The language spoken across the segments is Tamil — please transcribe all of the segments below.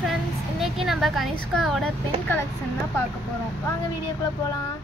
ஃப்ரெண்ட்ஸ், இன்னைக்கு நம்ம கனிஷ்காவோட பென் கலெக்ஷன் தான் பார்க்க போகிறோம். வாங்க வீடியோக்குள்ளே போகலாம்.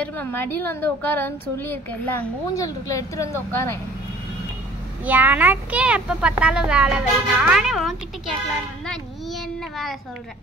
எருமை மடியில் வந்து உட்காரன்னு சொல்லியிருக்கேன்ல, அங்கே ஊஞ்சல் இருக்குல்ல, எடுத்துகிட்டு வந்து உட்காரேன். எனக்கே எப்போ பார்த்தாலும் வேலை வை. நானே உன்கிட்ட கேட்கலான்னு வந்தா நீ என்ன வேலை சொல்கிற?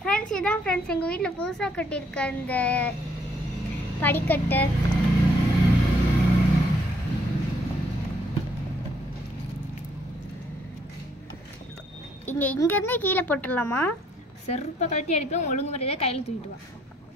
ஃப்ரெண்ட்ஸ், இதான் ஃப்ரெண்ட்ஸ் எங்கள் வீட்டில் புதுசாக கட்டியிருக்க அந்த படிக்கட்டு. இங்கேருந்தே கீழே போட்டுடலாமா? செருப்பை கழட்டி அடிப்பேன், ஒழுங்கு மரியாதை கையில் தூக்கிட்டு வா.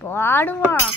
பாடுவான்.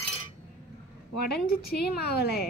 உடஞ்சிச்சு மாவளை.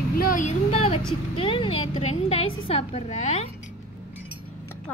இவ்வளோ இரும்பலை வச்சுக்கிட்டு நேற்று 2 ஐஸ் சாப்பிட்ற.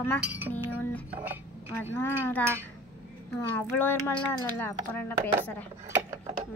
அம்மா நீ ஒன்று அதான்டா, அவ்வளோ இருமல்லாம் இல்லைல்ல, அப்புறம் என்ன பேசுகிறேன்.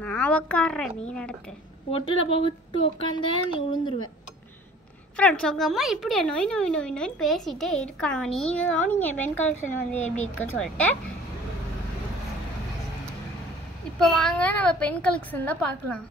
நான் உக்காடுறேன், நீ நடத்து. ஒட்டில் போட்டு உக்காந்த நீ விழுந்துருவேன். ஃப்ரெண்ட்ஸ், உங்கள் அம்மா இப்படி நோய் நோய் நோய் நோய்னு பேசிகிட்டே இருக்காங்க. நீங்கள் பென் கலெக்ஷன் வந்து எப்படி இருக்குன்னு சொல்லிட்டு. இப்போ வாங்க நம்ம பென் கலெக்ஷன் தான் பார்க்கலாம்.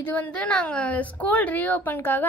இது வந்து நாங்கள் ஸ்கூல் ரீஓப்பனுக்காக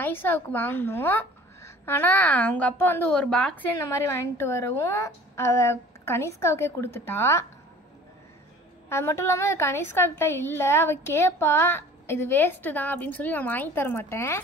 ஆயிஷாவுக்கு வாங்கினோம். ஆனால் அவங்க அப்பா வந்து ஒரு பாக்ஸே இந்த மாதிரி வாங்கிட்டு வரவும் அவள் கனிஷ்காவுக்கே கொடுத்துட்டா. அது மட்டும் இல்லாமல் கனிஷ்காக்கிட்ட இல்லை, அவள் கேட்பா இது வேஸ்ட்டு தான் அப்படின்னு சொல்லி நான் வாங்கி தர மாட்டேன்.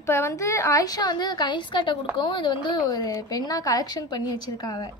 இப்போ வந்து ஆயிஷா வந்து கனிஷ்காட்ட கொடுக்கவும் இது வந்து ஒரு பெண்ணாக கலெக்ஷன் பண்ணி வச்சுருக்கா அவள்.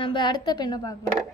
நம்ம அடுத்த பெண்ணை பார்க்கலாம்.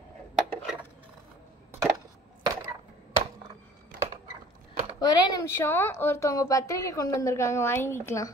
ஒரே நிமிஷம், ஒருத்தவங்க பத்திரிக்கை கொண்டு வந்திருக்காங்க, வாங்கிக்கலாம்.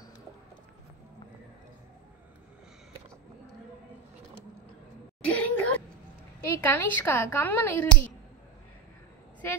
ஏய் கனிஷ்கா, கம்மன் இருடி.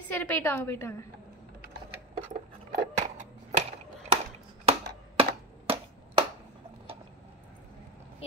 சரி போயிட்டு வாங்க.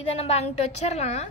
இதை நம்ம அங்கிட்டு வச்சிடலாம்.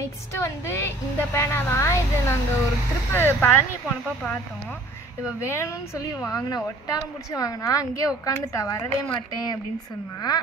நெக்ஸ்ட்டு வந்து இந்த பேனா தான். இது நாங்கள் ஒரு ட்ரிப்பு பழனி போனப்போ பார்த்தோம். இவ வேணும்னு சொல்லி வாங்கினா, ஒட்டாரம் பிடிச்சி வாங்கினா, அங்கேயே உட்காந்துட்டா, வரவே மாட்டேன் அப்படின்னு சொன்னான்.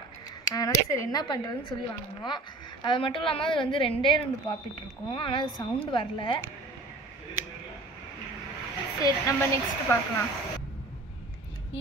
அதனால் சரி என்ன பண்ணுறதுன்னு சொல்லி வாங்கினோம். அது மட்டும் இல்லாமல் அது வந்து 2 பாப்பிட் இருக்கும், ஆனால் அது சவுண்டு வரல. சரி நம்ம நெக்ஸ்ட்டு பார்க்கலாம்.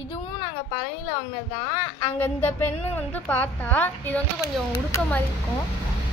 இதுவும் நாங்கள் பழனியில் வாங்கினது தான். அங்கே இந்த பெண்ணு வந்து பார்த்தா இது வந்து கொஞ்சம் உடுக்க மாதிரி இருக்கும்,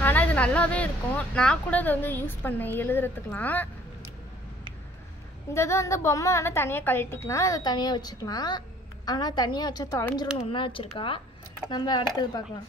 ஆனால் இது நல்லாவே இருக்கும். நான் கூட இதை வந்து யூஸ் பண்ணேன் எழுதுறதுக்கெலாம். இந்த இது வந்து பொம்மை வேணால் தனியாக கழட்டிக்கலாம், அதை தனியாக வச்சுக்கலாம். ஆனால் தனியாக வச்சா தொலைஞ்சிரும்னு ஒன்றா வச்சுருக்கா. நம்ம அடுத்தது பார்க்கலாம்.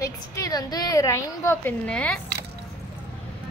நெக்ஸ்ட்டு இது வந்து ரெயின்போ பென்னு.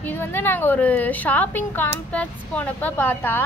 இது வந்து நாங்கள் ஒரு ஷாப்பிங் காம்ப்ளெக்ஸ் போனப்போ பார்த்தா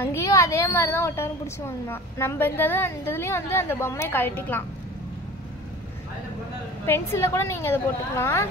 அங்கேயும் அதே மாதிரி தான் ஒட்டாரம் பிடிச்சி வாங்கினோம். நம்ம இந்த இதுலேயும் வந்து அந்த பொம்மையை கழட்டிக்கலாம். பென்சிலில் கூட நீங்கள் இதை போட்டுக்கலாம்.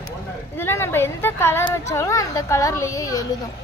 இதில் நம்ம எந்த கலர் வச்சாலும் அந்த கலர்லேயே எழுதும்.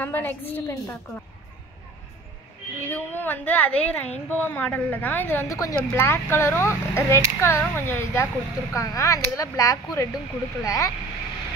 நம்ம நெக்ஸ்ட் பென் பார்க்கலாம். இதுவும் வந்து அதே ரெயின்போ மாடலில் தான். இது வந்து கொஞ்சம் பிளாக் கலரும் ரெட் கலரும் கொஞ்சம் இதாக கொடுத்துருக்காங்க. அந்த இதில் பிளாக்கும் ரெட்டும் கொடுக்கல.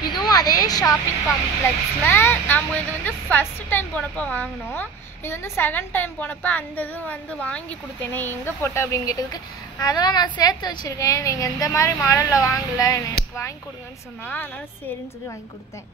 இதுவும் அதே ஷாப்பிங் காம்ப்ளெக்ஸில் நம்ம இது வந்து ஃபஸ்ட்டு டைம் போனப்போ வாங்கினோம். இது வந்து செகண்ட் டைம் போனப்போ அந்த இது வந்து வாங்கி கொடுத்தேனே, எங்கே போட்டேன் அப்படின்னு கேட்டதுக்கு அதெல்லாம் நான் சேர்த்து வச்சுருக்கேன், நீங்கள் இந்த மாதிரி மாடலில் வாங்கலை, எனக்கு வாங்கி கொடுங்கன்னு சொன்னால், அதனால் சரின்னு சொல்லி வாங்கி கொடுத்தேன்.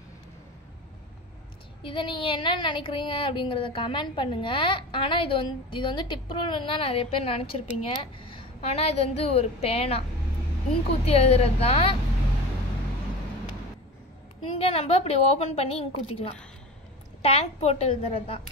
இதை நீங்கள் என்ன நினைக்கிறீங்க அப்படிங்கிறத கமெண்ட் பண்ணுங்கள். ஆனால் இது வந்து டிப் ரூல்னு தான் நிறைய பேர் நினச்சிருப்பீங்க. ஆனால் இது வந்து ஒரு பேனா, இங்க் ஊற்றி எழுதுறது தான். இங்கே நம்ம அப்படி ஓப்பன் பண்ணி இங்க் ஊற்றிக்கலாம். டேங்க் போட்டு எழுதுறது தான்.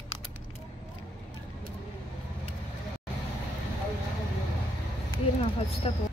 இது நான் ஃபஸ்ட்டாக போ.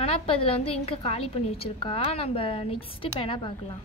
ஆனால் இப்போ இதில் வந்து இங்கை காலி பண்ணி வச்சுருக்கா. நம்ம நெக்ஸ்ட்டு பேனா பார்க்கலாம்.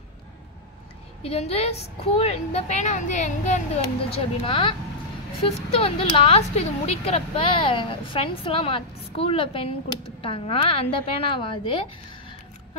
இது வந்து ஸ்கூல், இந்த பேனா வந்து எங்கேருந்து வந்துச்சு அப்படின்னா 5th வந்து லாஸ்ட் இது முடிக்கிறப்ப ஃப்ரெண்ட்ஸ்லாம் ஸ்கூலில் பென் கொடுத்துக்கிட்டாங்கன்னா அந்த பேனாவாது.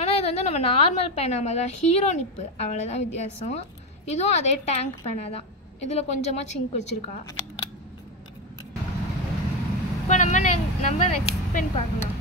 ஆனால் இது வந்து நம்ம நார்மல் பேனா மாதிரி தான், ஹீரோ நிப்பு, அவ்வளோதான் வித்தியாசம். இதுவும் அதே டேங்க் பேனா தான். இதில் கொஞ்சமாக சிங்க் வச்சுருக்கா. இப்போ நம்ம நம்ம நெக்ஸ்ட் பென் பார்க்கலாம்.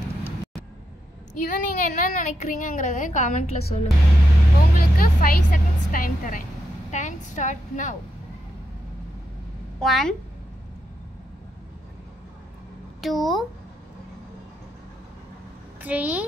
இதை நீங்கள் என்ன நினைக்கிறீங்கிறத காமெண்ட்டில் சொல்லுங்கள். உங்களுக்கு 5 seconds டைம் தரேன். Time start now. 1 2 3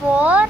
4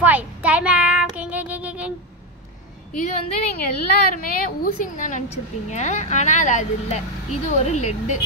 5. Time out. King. இது வந்து நீங்கள் எல்லாருமே ஊசிங் தான் நினச்சிருப்பீங்க. ஆனால் அது இல்லை, இது ஒரு லெட்டு.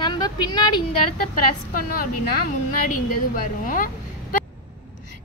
நம்ம பின்னாடி இந்த இடத்த ப்ரெஸ் பண்ணோம் அப்படின்னா முன்னாடி இந்த இது வரும். இப்போ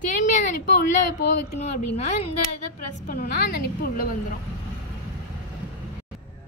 திரும்பி அந்த நிப்பை உள்ளே வைக்கணும் அப்படின்னா இந்த இதை ப்ரெஸ் பண்ணோன்னா அந்த நிப்பு உள்ளே வந்துடும்.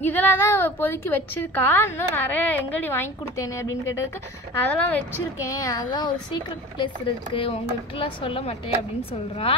இதெல்லாம் தான் இப்போதைக்கு வச்சுருக்கா. இன்னும் நிறைய எங்கடி வாங்கி கொடுத்தேனே அப்படின்னு கேட்டதுக்கு அதெல்லாம் வச்சுருக்கேன், அதெல்லாம் ஒரு சீக்ரெட் பிளேஸ் இருக்குது, உங்கள்கிட்டலாம் சொல்ல மாட்டேன் அப்படின்னு சொல்கிறா.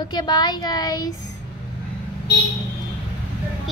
Okay, bye guys.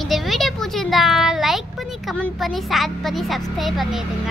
இந்த வீடியோ பிடிச்சிருந்தா லைக் பண்ணி, கமெண்ட் பண்ணி, ஷேர் பண்ணி, சப்ஸ்கிரைப் பண்ணிடுங்க.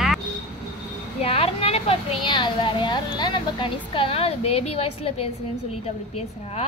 யாருன்னாலே பார்க்குறீங்க, அது வேறு யாரும் இல்லை, நம்ம கனிஷ்கா தான். அது பேபி வாய்ஸில் பேசுகிறேன்னு சொல்லிட்டு அப்படி பேசுகிறா.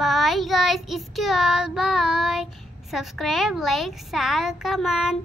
Bye guys, it's all. Bye. Subscribe, like, share, comment.